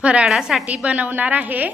फराळासाठी बनवणार आहे।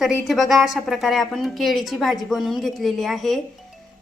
तर इथे बघा अशा प्रकारे आपण केळीची भाजी बनवून घेतलेली आहे।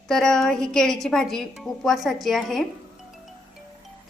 तर ही केळीची भाजी उपवासाची आहे।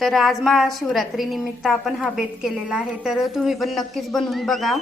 तर आज महाशिवरात्री निमित्त आपण हा बेत केलेला आहे। तर तुम्ही पण नक्कीच बनवून बघा।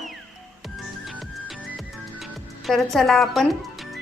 तर चला आपण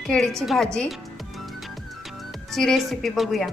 केळीची भाजी ची रेसिपी बघूया।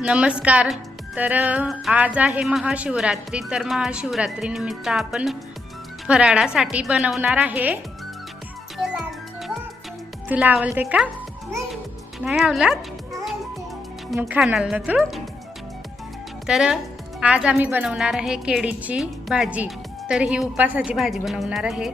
नमस्कार। तर आज आहे महाशिवरात्री। तर महाशिवरात्री निमित्त आपण फराळासाठी बनवणार आहे। तुला आवडते का? नाही आवडत? मग खाणार ना तू? तर आज आम्ही बनवणार आहे केळीची भाजी। तर ही उपवासाची भाजी बनवणार आहे।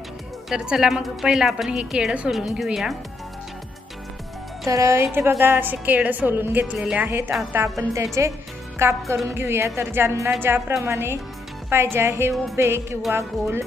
तर चला मग पहिला आपण हे केळं सोलून घेऊया। तर इथे बघा असे केळं सोलून घेतलेले आहेत। आता आपण त्याचे काप करून घेऊया। तर ज्यांना ज्याप्रमाणे पाहिजे आहे उभे किंवा गोल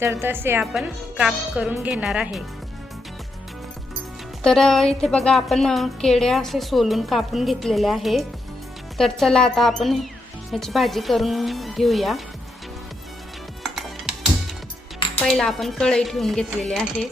तर तसे आपण काप करून घेणार आहे। तर इथे बघा आपण केळे असे सोलून कापून घेतलेले आहे। तर चला आता आपण ह्याची भाजी करून घेऊया। पहिला आपण कढई ठेवून घेतलेली आहे।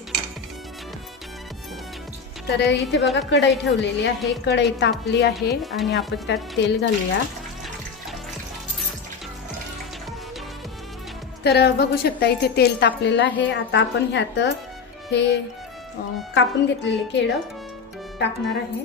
तर इथे बघा कढई ठेवलेली आहे। कढई तापली आहे आणि आपण त्यात तेल घालूया। तर बघू शकता इथे तेल तापलेलं आहे। आता आपण ह्यात हे कापून घेतलेले केळं टाकणार आहे।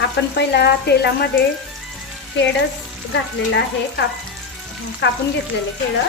आपण पहिला तेलामध्ये केळं घातलेलं आहे, कापून घेतलेले केळं,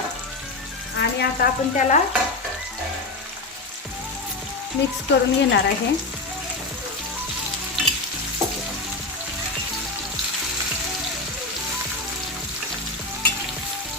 आणि आता आपण त्याला मिक्स करून घेणार आहे।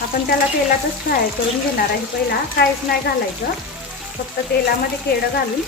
आपण त्याला तेलातच फ्राय करून घेणार आहे। पहिला काहीच नाही घालायचं, फक्त तेलामध्ये केळं घालून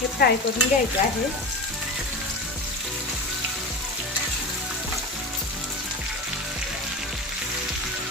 हे फ्राय करून घ्यायचे आहे।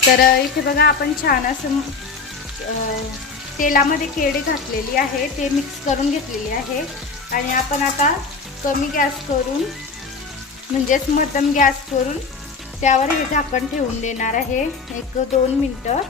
तर इथे बघा आपण छान असं तेलामध्ये केळी घातलेली आहे, ते मिक्स करून घेतलेली आहे। आणि आपण आता कमी गॅस करून म्हणजेच मध्यम गॅस करून त्यावर हे झाकण ठेवून देणार आहे 1-2 मिनिटं।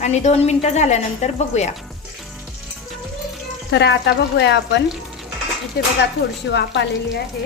आणि 2 मिनिटं झाल्यानंतर बघूया। तर आता बघूया आपण, इथे बघा थोडीशी वाफ आलेली आहे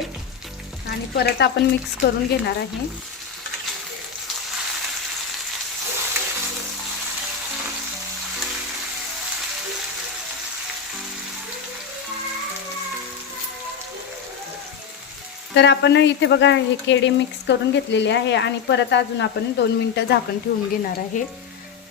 आणि परत आपण मिक्स करून घेणार आहे। तर आपण इथे बघा हे केळी मिक्स करून घेतलेले आहे आणि परत अजून आपण 2 मिनिटं झाकण ठेवून घेणार आहे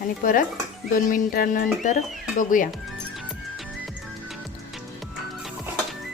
आणि परत 2 मिनिटांनंतर बघूया।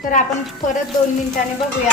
तर आपण परत 2 मिनिटांनी बघूया।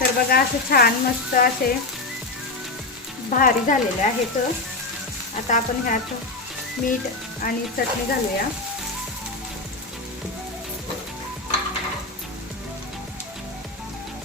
तर बघा असे छान मस्त असे भारी झालेले आहेत। आता आपण ह्यात मीठ आणि चटणी घालूया।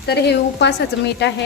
तर हे उपवासाचं मीठ आहे।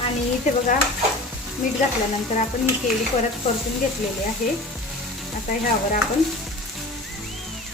आणि इथे बघा मीठ घातल्यानंतर आपण ही केळी परत परतून घेतलेली आहे। आता ह्यावर आपण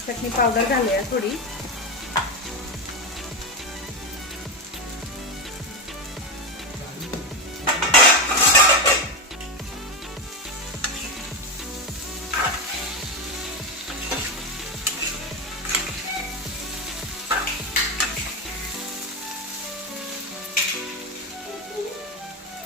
चटणी पावडर घालूया थोडी।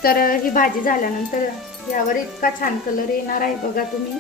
तर ही भाजी झाल्यानंतर यावर इतका छान कलर येणार आहे बघा तुम्ही।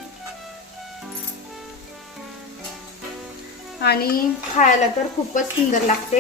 आणि खायला तर खूपच सुंदर लागते।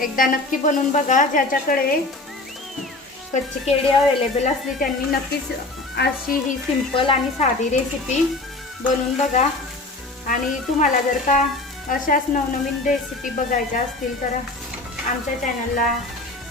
एकदा नक्की बनवून बघा। ज्याच्याकडे कच्ची केळी अवेलेबल असली त्यांनी नक्कीच अशी ही सिंपल आणि साधी रेसिपी बनवून बघा. आणि तुम्हाला जर का अशाच नवनवीन रेसिपी बघायच्या असतील तर आमच्या चॅनलला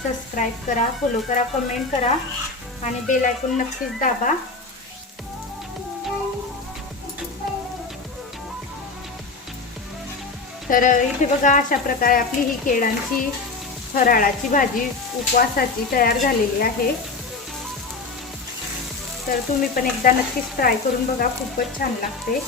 सबस्क्राईब करा, फॉलो करा, कमेंट करा आणि बेल आयकॉन नक्कीच दाबा. तर इथे बघा अशा प्रकारे आपली ही केळांची फराळाची भाजी उपवासाची तयार झालेली आहे. तर तुम्ही पण एकदा नक्कीच ट्राय करून बघा, खूपच छान लागते.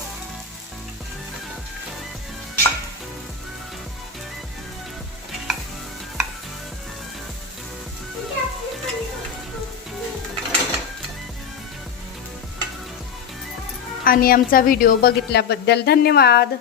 आणि आमचा व्हिडिओ बघितल्याबद्दल धन्यवाद.